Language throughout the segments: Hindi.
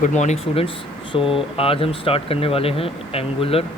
Good morning students. सो आज हम स्टार्ट करने वाले हैं एंगुलर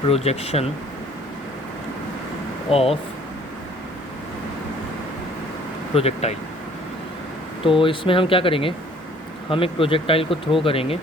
प्रोजेक्शन ऑफ प्रोजेक्टाइल। तो इसमें हम क्या करेंगे, हम एक प्रोजेक्टाइल को थ्रो करेंगे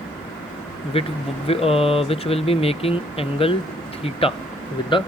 which will be making angle theta with the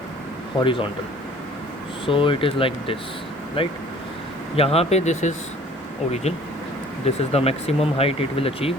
horizontal. So it is like this, right. यहाँ पे this is origin, this is the maximum height it will achieve,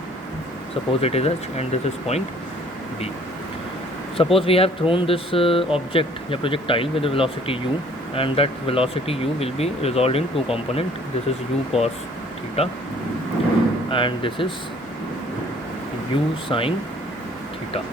suppose it is h and this is point b. Suppose we have thrown this object या projectile with a velocity u, and that velocity u will be resolved in two component. This is u cos theta and this is u sin theta,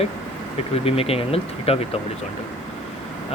right. It will be making angle theta with the horizontal,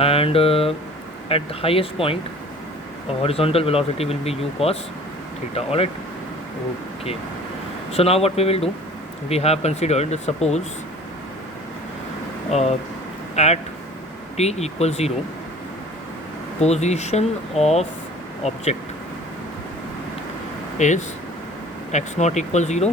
and at the highest point horizontal velocity will be u cos theta. All right, okay. So now what we will do, we have considered, suppose at t equals 0 position of object is x naught equal 0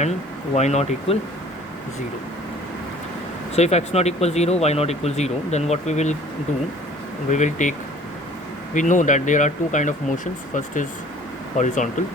and y naught equal 0. So if x naught equals 0, y naught equals 0, then what we will do, we will take, we know that there are two kind of motions. First is horizontal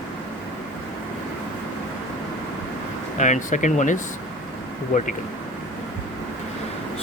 and second one is vertical.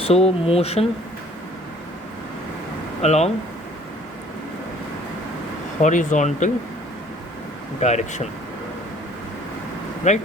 So motion along horizontal direction, right?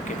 Okay.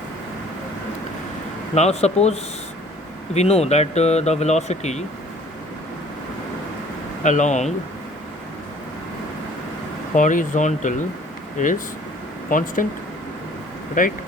Now suppose we know that the velocity along horizontal is constant, right?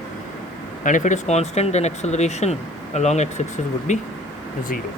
And if it is constant, then acceleration along x-axis would be 0.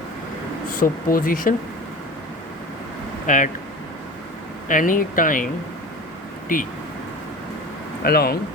So position at any time t along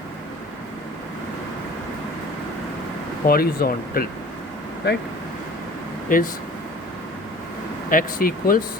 horizontal, right, is x equals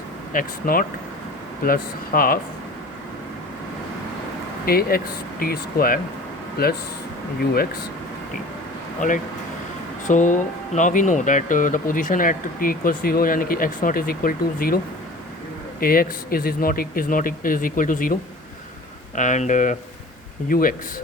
x naught plus half ax t square plus ux t. All right. So now we know that the position at t equals 0, यानी कि x naught is equal to 0, ax is equal to 0, and ux,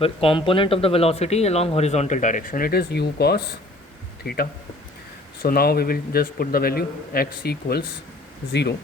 but component of the velocity along horizontal direction, it is u cos theta. So now we will just put the value x equals 0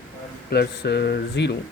plus 0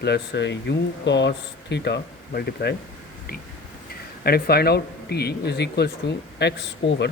plus u cos theta multiply t, and if find out t is equals to x over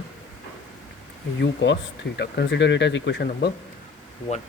u cos theta. Consider it as equation number 1,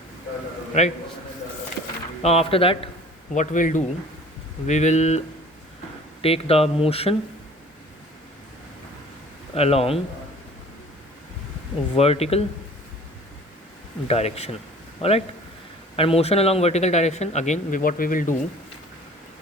right. Now after that what we'll do, we will take the motion along vertical direction. All right, and motion along vertical direction, again what we will do,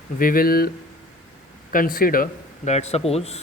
we will consider that suppose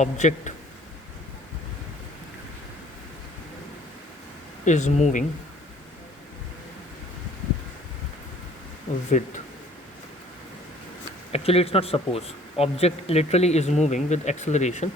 object is moving with, actually it's not suppose, object literally is moving with acceleration,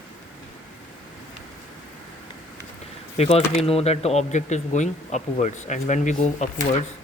because we know that the object is going upwards, and when we go upwards,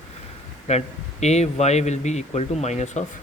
that ay will be equal to minus of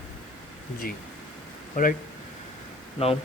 g. All right. Now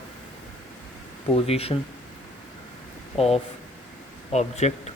position of object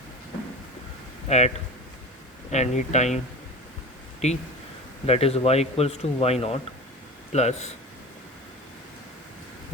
at any time t, that is y equals to y naught plus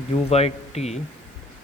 uy t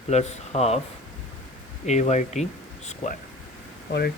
plus half ayt square. All right.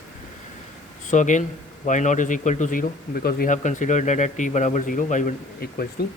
So again y naught is equal to 0, because we have considered that at t barabar 0 y will equals to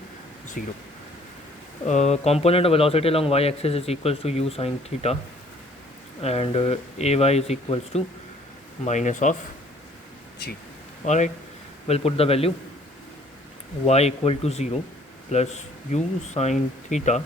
0. Component of velocity along y axis is equals to u sin theta, and ay is equals to minus of g. All right, we'll put the value y equal to 0 plus u sin theta,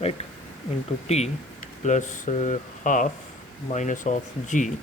right, into t plus half minus of g,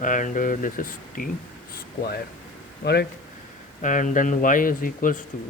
and this is t square. All right, and then y is equals to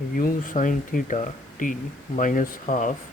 u sin theta t minus half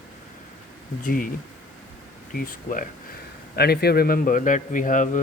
g t square. And if you remember that we have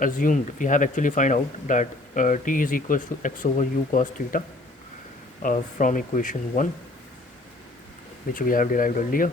assumed, we have actually find out that t is equals to x over u cos theta from equation 1, which we have derived earlier.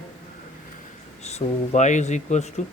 So y is equals to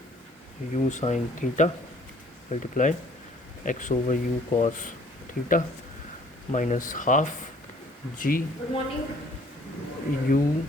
u sin theta multiply x over u cos theta minus half g u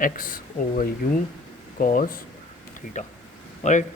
x over u cos theta. Alright,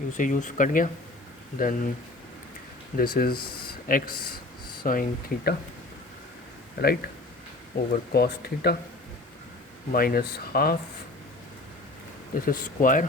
u से u कट गया, then this is x sin theta, right, over cos theta minus half, this is square,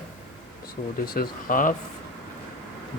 so this is half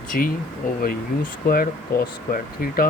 g over u square cos square theta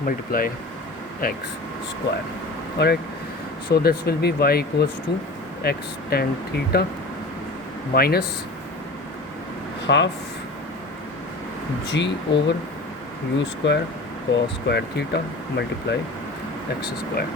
multiply x square. Alright, so this will be y equals to x tan theta minus half g over u square cos square theta multiply x square.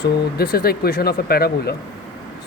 So this is the equation of a parabola.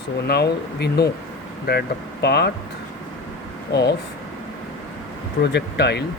So now we know that the path of projectile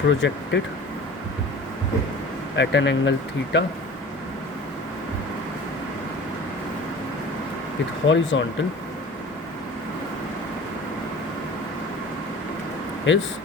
projected at an angle theta with horizontal is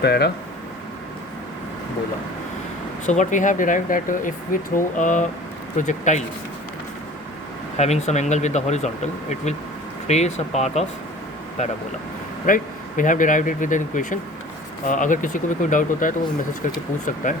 parabola. So what we have derived that if we throw a projectile having some angle with the horizontal, it will trace a path of parabola, right? We have derived it with an equation. अगर किसी को भी कोई डाउट होता है तो वो मैसेज करके पूछ सकता है.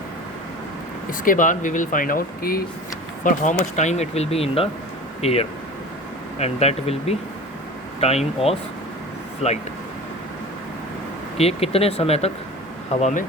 इसके बाद वी विल फाइंड आउट कि for how much time it will be in the air, and that will be time of flight, कि ये कितने समय तक हवा में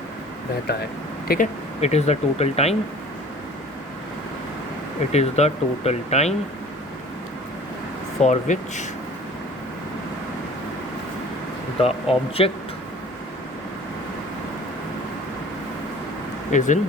रहता है. ठीक है, it is the total time, it is the total time for which the object is in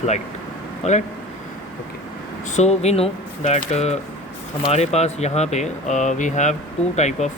flight. Alright, okay, so we know that हमारे पास यहाँ पे we have two type of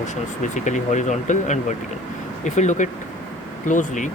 motions, basically horizontal and vertical. If you look at closely,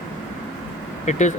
it is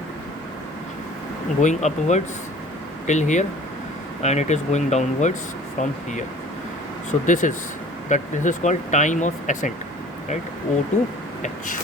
going upwards till here and it is going downwards from here. So this is called time of ascent, right? O to H,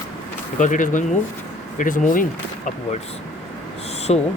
because it is moving upwards. So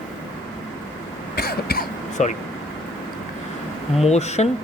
sorry, motion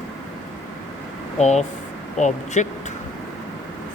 of object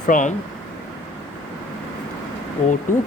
from O to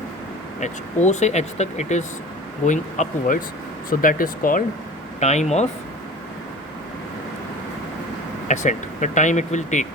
H, O से H तक it is going upwards, so that is called time of ascent, the time it will take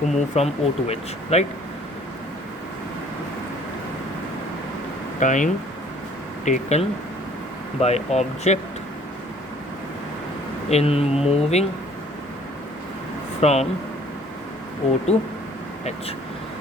to move from O to H, right? Time taken by object in moving from O to H,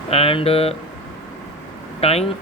and time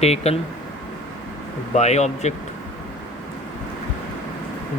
taken by object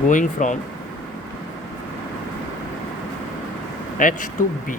going from H to B,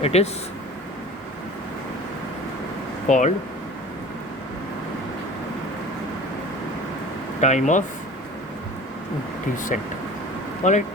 it is called time of descent. Alright,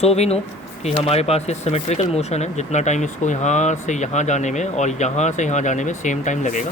so we know कि हमारे पास ये सिमेट्रिकल मोशन है, जितना टाइम इसको यहाँ से यहाँ जाने में और यहाँ से यहाँ जाने में सेम टाइम लगेगा.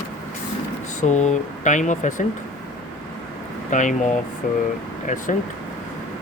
So time of ascent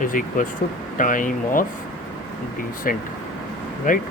is equals to time of descent, right?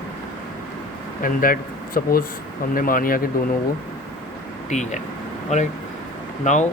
And that suppose हमने मान लिया कि दोनों वो टी है. ऑलराइट, नाउ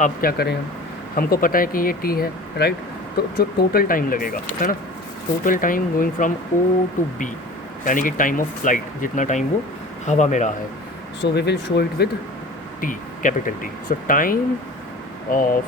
अब क्या करें हमको पता है कि ये टी है, राइट? तो जो टोटल टाइम लगेगा, है ना, total time going from O to B, यानी कि टाइम ऑफ फ्लाइट, जितना टाइम वो हवा में रहा है. So we will show it with T, capital T. So time of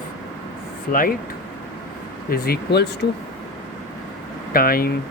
flight is equals to time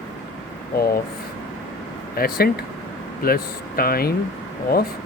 of ascent plus time of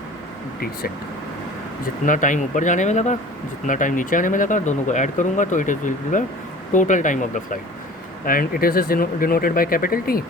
descent. जितना टाइम ऊपर जाने में लगा, जितना टाइम नीचे आने में लगा, दोनों को ऐड करूँगा तो it is the total time of the flight and it is denoted by capital T.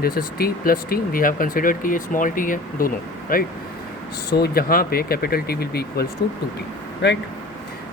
This is T plus T, we have considered कि ये स्मॉल टी है दोनों, राइट। सो यहाँ पे capital T will be equals to 2t, right,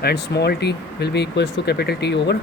and small t will be equals to capital T over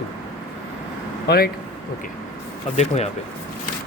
2, alright, okay. अब देखो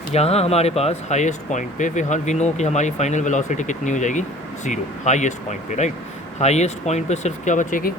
यहाँ हमारे पास हाईएस्ट पॉइंट पे वी नो कि हमारी फाइनल वेलोसिटी कितनी हो जाएगी, 0, हाईएस्ट पॉइंट पे, राइट। हाईएस्ट पॉइंट पे सिर्फ क्या बचेगी,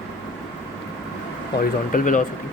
हॉरिजॉन्टल वेलोसिटी।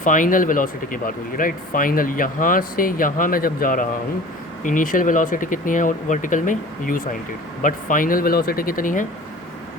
फाइनल वेलोसिटी की बात हो रही है, राइट। फाइनल यहाँ से यहाँ मैं जब जा रहा हूँ, इनिशियल वेलोसिटी कितनी है वर्टिकल में, u sin θ, but final velocity कितनी है,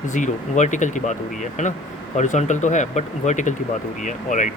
0, वर्टिकल की बात हो रही है ना। हॉरिजॉन्टल तो है बट वर्टिकल की बात हो रही है, ऑलराइट।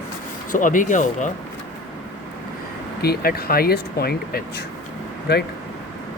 सो अभी क्या होगा कि eight highest point h, right,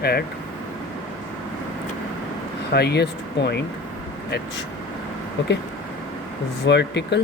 eight highest point h, okay, vertical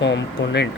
component,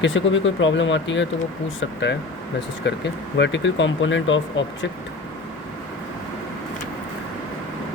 किसी को भी कोई प्रॉब्लम आती है तो वो पूछ सकता है मैसेज करके। Vertical component of object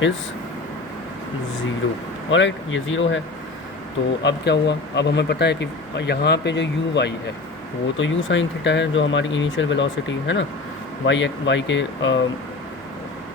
is 0, alright, ये 0 है। तो अब क्या हुआ, अब हमें पता है कि यहाँ पे जो u y है वो तो u sin θ है, जो हमारी इनिशियल वेलोसिटी है ना, y के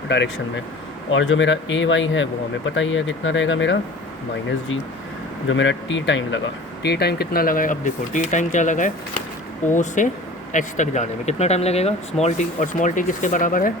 डायरेक्शन में, और जो मेरा ए वाई है वो हमें पता ही है कितना रहेगा मेरा, -g। जो मेरा टी टाइम लगा, टी टाइम कितना लगा है, अब देखो टी टाइम क्या लगा है, ओ से एच तक जाने में कितना टाइम लगेगा, स्मॉल टी, और स्मॉल टी किसके बराबर है,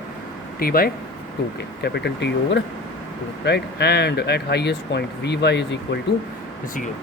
t/2 के, capital T over 2, right. And at highest point v y is equal to 0।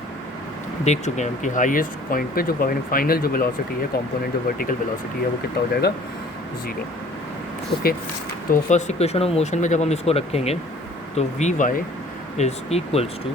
देख चुके हैं हम कि हाईएस्ट पॉइंट पे जो फाइनल जो वेलोसिटी है, कंपोनेंट जो वर्टिकल वेलोसिटी है, वो कितना हो जाएगा, 0, ओके। तो फर्स्ट इक्वेशन ऑफ मोशन में जब हम इसको रखेंगे तो v y is equals to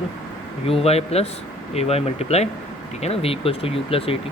u y plus a y multiply, ठीक है ना, v equals to u plus a t.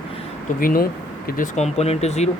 तो वी नो कि this component is 0,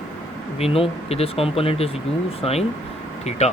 we know कि this component is u sine theta,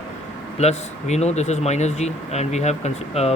plus we know this is -g and we have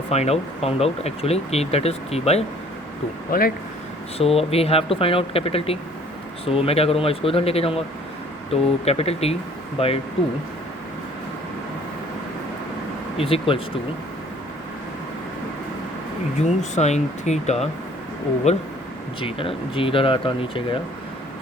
found out actually कि that is t/2, alright. So we have to find out capital T. सो मैं क्या करूँगा, इसको इधर लेके जाऊँगा, तो capital t/2 is equals to u sin theta over g, है ना, g इधर आता नीचे गया।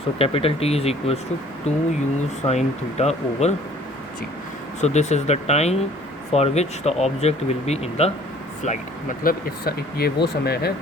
So capital T is equals to 2u sin theta over g। So this is the time for which the object will be in the flight. मतलब ये वो समय है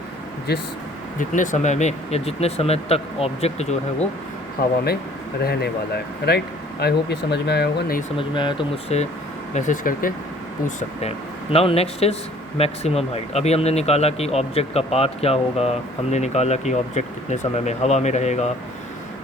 जितने समय में या जितने समय तक ऑब्जेक्ट जो है वो हवा में रहने वाला है, राइट। आई होप ये समझ में आया होगा, नहीं समझ में आया तो मुझसे मैसेज करके पूछ सकते हैं। Now next is maximum height. अभी हमने निकाला कि ऑब्जेक्ट का पाथ क्या होगा, हमने निकाला कि ऑब्जेक्ट कितने समय में हवा में रहेगा।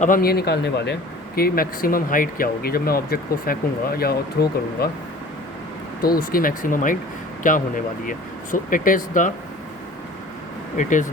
अब हम ये निकालने वाले हैं कि मैक्सिमम हाइट क्या होगी जब मैं ऑब्जेक्ट को फेंकूँगा या थ्रो करूँगा, तो उसकी मैक्सिमम हाइट क्या होने वाली है। So it is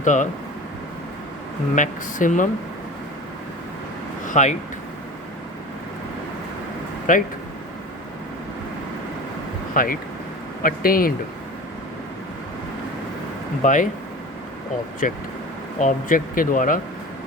the maximum height, right, height attend by object के द्वारा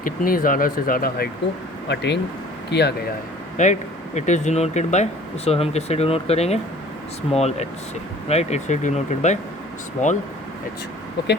कितनी ज़्यादा से ज़्यादा हाइट को अटेन किया गया है, right. It is denoted by, so हम किससे डिनोट करेंगे, स्मॉल h से, right. It is denoted by small h, okay.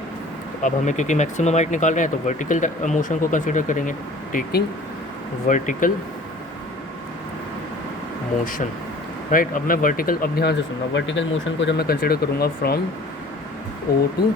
अब हमें क्योंकि मैक्सिमम हाइट निकाल रहे हैं तो वर्टिकल मोशन को कंसिडर करेंगे, टेकिंग वर्टिकल मोशन, राइट। अब मैं वर्टिकल, अब ध्यान से सुनना, वर्टिकल मोशन को जब मैं कंसिडर करूँगा फ्रॉम O टू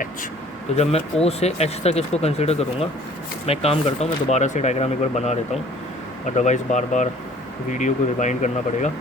H, तो जब मैं O से H तक इसको कंसिडर करूँगा, मैं काम करता हूँ, मैं दोबारा से डायग्राम एक बार बना देता हूँ, अदरवाइज़ बार बार वीडियो को रिवाइंड करना पड़ेगा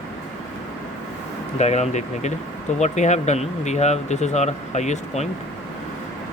डायग्राम देखने के लिए। तो what we have done, we have, this is our highest point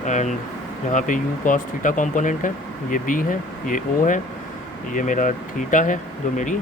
and यहाँ पे u cos थीटा कंपोनेंट है, ये b है, ये o है, ये मेरा थीटा है जो मेरी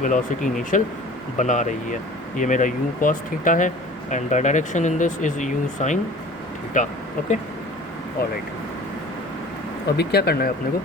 वेलोसिटी इनिशियल बना रही है, ये मेरा u cos थीटा है and the direction in this is u sin theta, okay, alright. अभी क्या करना है अपने को,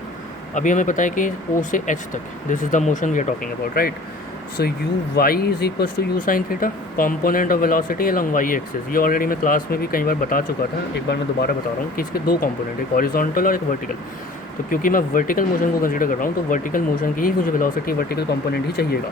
अभी हमें पता है कि o से h तक, this is the motion we are talking about, right. So u y is equals to u sine theta, component of velocity along y axis. ये ऑलरेडी मैं क्लास में भी कई बार बता चुका था, एक बार मैं दोबारा बता रहा हूँ कि इसके दो कॉम्पोनेंट, एक हॉरिजॉन्टल और एक वर्टिकल। तो क्योंकि मैं वर्टिकल मोशन को कंसीडर कर रहा हूँ तो वर्टिकल मोशन की ही मुझे वेलोसिटी वर्टिकल कॉम्पोनेंट ही चाहिएगा,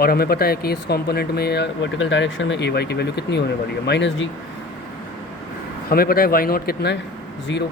और हमें पता है कि इस कंपोनेंट में या वर्टिकल डायरेक्शन में ए वाई की वैल्यू कितनी होने वाली है, माइनस जी। हमें पता है वाई नॉट कितना है, 0।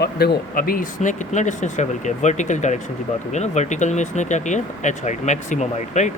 और देखो अभी इसने कितना डिस्टेंस ट्रेवल किया है, वर्टिकल डायरेक्शन की बात हो रही है ना, वर्टिकल में इसने क्या किया है, H height, maximum height, right.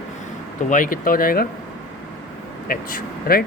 तो वाई कितना हो जाएगा, एच, राइट।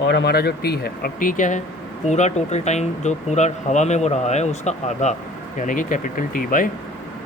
और हमारा जो टी है, अब टी क्या है, पूरा टोटल टाइम जो पूरा हवा में वो रहा है उसका आधा, यानी कि capital T by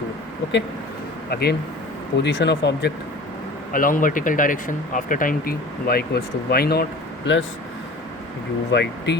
2। Okay, again position of object along vertical direction after time t, y equals to y naught plus u y t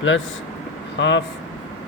plus half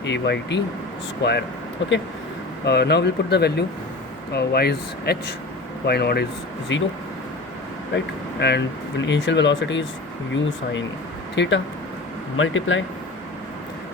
a y t square. Okay, now we'll put the value, y is h, y naught is 0, right, and initial velocity is u sine theta multiply,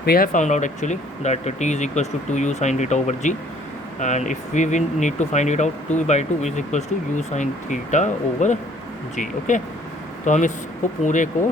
we have found out actually that t is equals to 2u sine theta over g, and if we will need to find it out, 2 by 2 is equals to u sin theta over g. Okay, तो हम इसको पूरे को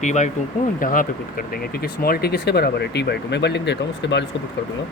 t बाई 2 को यहाँ पे पुट कर देंगे, क्योंकि स्मॉल t किसके बराबर है, t बाई 2। मैं एक बार लिख देता हूँ, उसके बाद इसको पुट कर दूँगा,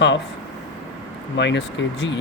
हाफ माइनस के g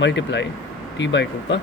मल्टीप्लाई t बाई 2 का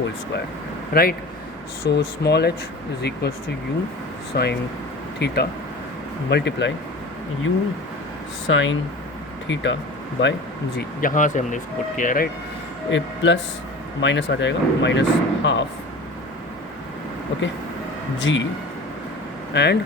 whole square, right. So small h is equals to u sine theta multiply u sine theta by g. यहाँ से हमने इसको पुट किया है, राइट। ए प्लस माइनस आ जाएगा, minus half, okay, g and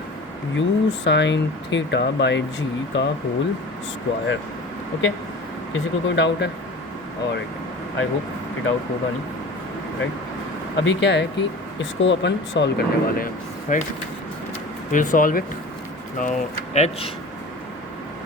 u sine theta by g का होल स्क्वायर। ओके, किसी को कोई डाउट है? और आई होप कि डाउट होगा नहीं, राइट। अभी क्या है कि इसको अपन सॉल्व करने वाले हैं, right. Will solve it now. H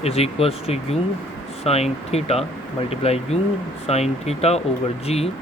is equals to u sine theta multiply u sine theta over g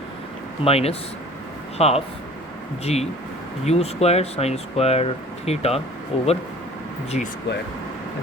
minus half g u square sine square theta over g square,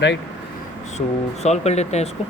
right. So solve कर लेते हैं इसको।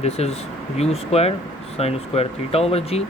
This is u square sine square theta over g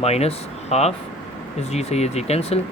minus half, इस जी से ये g cancel,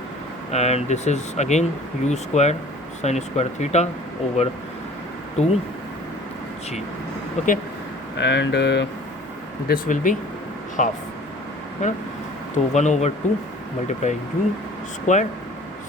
and this is again u square sine square theta over 2g. Okay, and this will be half, तो 1/2 multiply u square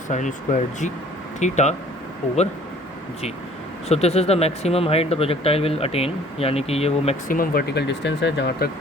sin square g theta over g. So this is the maximum height the projectile will attain, यानी कि ये वो maximum vertical distance है जहाँ तक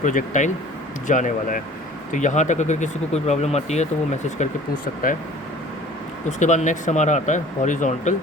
प्रोजेक्टाइल जाने वाला है। तो यहाँ तक अगर किसी को कोई प्रॉब्लम आती है तो वो मैसेज करके पूछ सकता है। उसके बाद नेक्स्ट हमारा आता है horizontal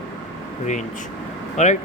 range, right.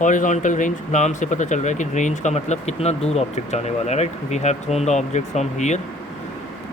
Horizontal range नाम से पता चल रहा है कि रेंज का मतलब कितना दूर ऑब्जेक्ट जाने वाला है, right. We have thrown the object from here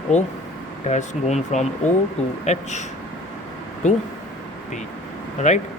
O, it has gone from O to H to P, right.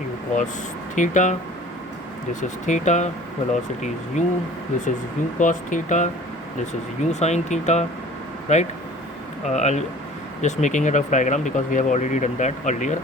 u cos theta, this is theta, velocity is u, this is u cos theta, this is u sin theta, right. I'll just making a rough diagram because we have already done that earlier.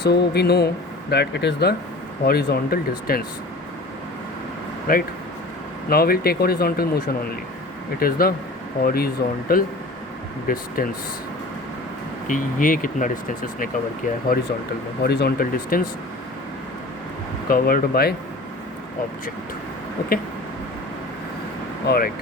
So we know that it is the horizontal distance, right. Now we'll take horizontal motion only. It is the horizontal distance, कि ये कितना डिस्टेंस इसने कवर किया है हॉरिजॉन्टल में। Horizontal distance covered by object, okay, alright.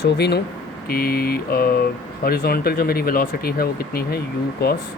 So we know कि हॉरिजॉन्टल जो मेरी वेलोसिटी है वो कितनी है, u cos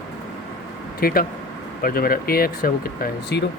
थीटा, पर जो मेरा ax है वो कितना है, 0,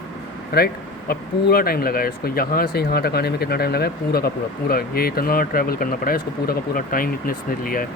राइट। और पूरा टाइम लगा है इसको यहाँ से यहाँ तक आने में, कितना टाइम लगा है, पूरा का पूरा ये इतना ट्रैवल करना पड़ा है इसको, पूरा का पूरा टाइम इतने इसने लिया है।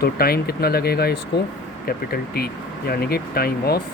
तो टाइम कितना लगेगा इसको, कैपिटल टी, यानी कि टाइम ऑफ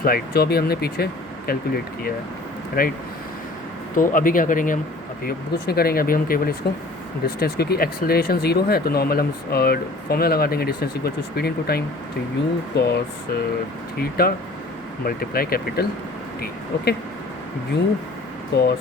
फ्लाइट, जो अभी हमने पीछे कैलकुलेट किया है, राइट। तो अभी क्या करेंगे हम, अभी कुछ नहीं करेंगे, अभी हम केवल इसको डिस्टेंस, क्योंकि एक्सेलरेशन 0 है तो नॉर्मल हम फॉर्मूला लगा देंगे, distance equal to speed into time. तो u cos theta multiply capital T, okay. u cos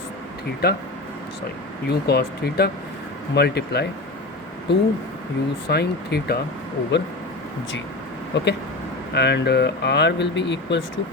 theta multiply 2u sin theta over g, okay, and r will be equals to,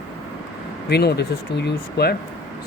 we know this is 2u square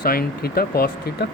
sin theta cos theta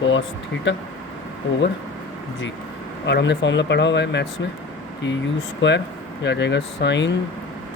cos theta over g। और हमने फॉर्मूला पढ़ा हुआ है मैथ्स में कि u स्क्वायर ये आ जाएगा sin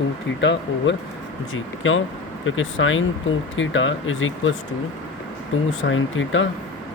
2 थीटा ओवर g। क्यों? क्योंकि sin 2 theta is equals to 2 sin theta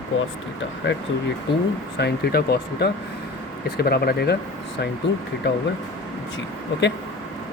cos theta, right. तो ये 2 sin थीटा cos थीटा किसके बराबर आ जाएगा, sine 2 theta over g. Okay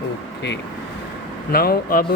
okay. Now अब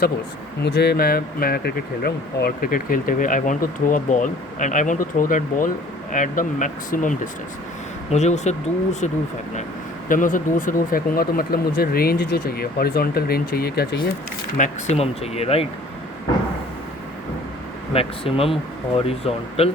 सपोज मुझे मैं क्रिकेट खेल रहा हूँ और क्रिकेट खेलते हुए I want to throw a ball and I want to throw that ball at the maximum distance. मुझे उसे दूर से दूर फेंकना है। जब मैं उसे दूर से दूर फेंकूंगा तो मतलब मुझे रेंज जो चाहिए, हॉरिजॉन्टल रेंज चाहिए, क्या चाहिए, मैक्सिमम चाहिए, राइट, मैक्सिमम हॉरिजॉन्टल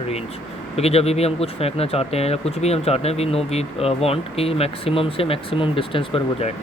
रेंज। क्योंकि जब भी हम कुछ फेंकना चाहते हैं या कुछ भी हम चाहते हैं, वी वांट कि मैक्सिमम से मैक्सिमम डिस्टेंस पर वो जाए,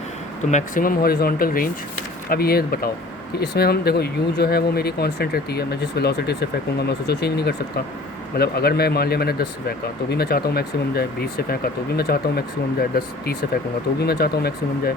तो मैक्सिमम हॉरिजॉन्टल रेंज। अब ये बताओ कि इसमें हम देखो u जो है वो मेरी कांस्टेंट रहती है, मैं जिस वेलोसिटी से फेंकूंगा मैं उसे चेंज नहीं कर सकता। मतलब अगर मैं मान लिया मैंने 10 से फेंका तो भी मैं चाहता हूँ मैक्सिमम जाए, 20 से फेंका तो भी मैं चाहता हूँ मैक्सिमम जाए, 30 से फेंकूंगा तो भी मैं चाहता हूँ मैक्सिमम जाए।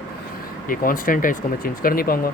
ये कांस्टेंट है, इसको मैं चेंज कर नहीं पाऊँगा।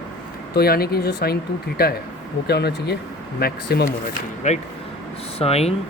तो यानी कि जो साइन 2 थीटा है वो क्या होना चाहिए, मैक्सिमम होना चाहिए, राइट। साइन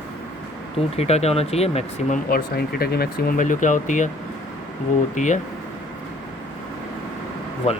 2 थीटा क्या होना चाहिए, मैक्सिमम। और साइन थीटा की मैक्सिमम वैल्यू क्या होती है, वो होती है 1।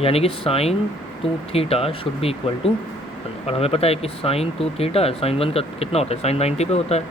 यानी कि sine 2 theta should be equal to 1। और हमें पता है कि साइन 2 थीटा साइन 1 का कितना होता है, साइन 90 पे होता है,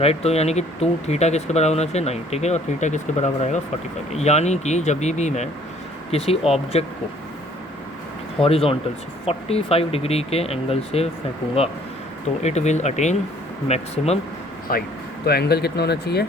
राइट। तो यानी कि 2 थीटा किसके बराबर होना चाहिए, 90 के, और थीटा किसके बराबर आएगा, 45 के। यानी कि जब भी मैं किसी ऑब्जेक्ट को हॉरिजॉन्टल से 45 डिग्री के एंगल से फेंकूँगा तो it will attain maximum height. तो एंगल कितना होना चाहिए,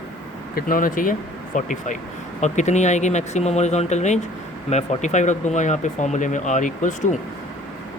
कितना होना चाहिए, 45। और कितनी आएगी मैक्सिमम हॉरिजॉन्टल रेंज, मैं 45 रख दूंगा यहाँ पे फॉर्मूले में। r इक्वल्स टू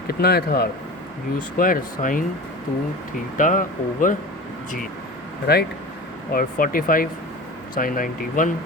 कितना आया था, u square sine 2 theta over g, right. और 45 साइन 91,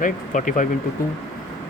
राइट, 45 इंटू 2,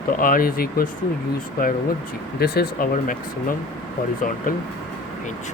तो r is equals to u square over g. This is our maximum horizontal range.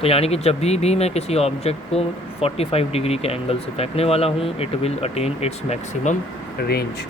तो यानी कि जब भी मैं किसी ऑब्जेक्ट को 45 डिग्री के एंगल से फेंकने वाला हूँ, it will attain its maximum range.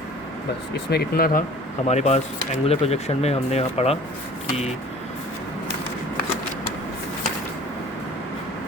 बस इसमें इतना था। हमारे पास एंगुलर प्रोजेक्शन में हमने यहाँ पढ़ा कि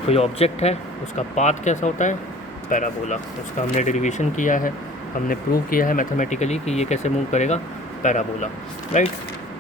कोई ऑब्जेक्ट है, उसका पाथ कैसा होता है, पैराबोला। उसका हमने डेरिवेशन किया है, हमने प्रूव किया है मैथमेटिकली कि ये कैसे मूव करेगा, parabola, right.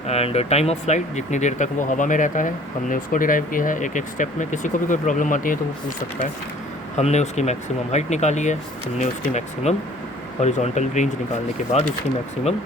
And time of flight, जितनी देर तक वो हवा में रहता है, हमने उसको डिराइव किया है एक एक स्टेप में। किसी को भी कोई प्रॉब्लम आती है तो वो पूछ सकता है। हमने उसकी मैक्सिमम हाइट निकाली है, हमने उसकी मैक्सिमम हॉरिजॉन्टल रेंज निकालने के बाद उसकी मैक्सिमम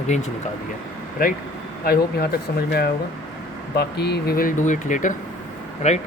रेंज निकाली है, राइट। आई होप यहाँ तक समझ में आया होगा। बाकी we will do it later, right.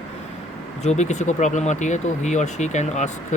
जो भी किसी को प्रॉब्लम आती है तो ही और she can ask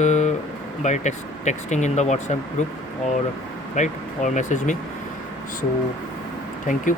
by texting in the WhatsApp group और राइट और message me. So thank you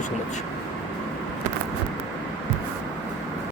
so much.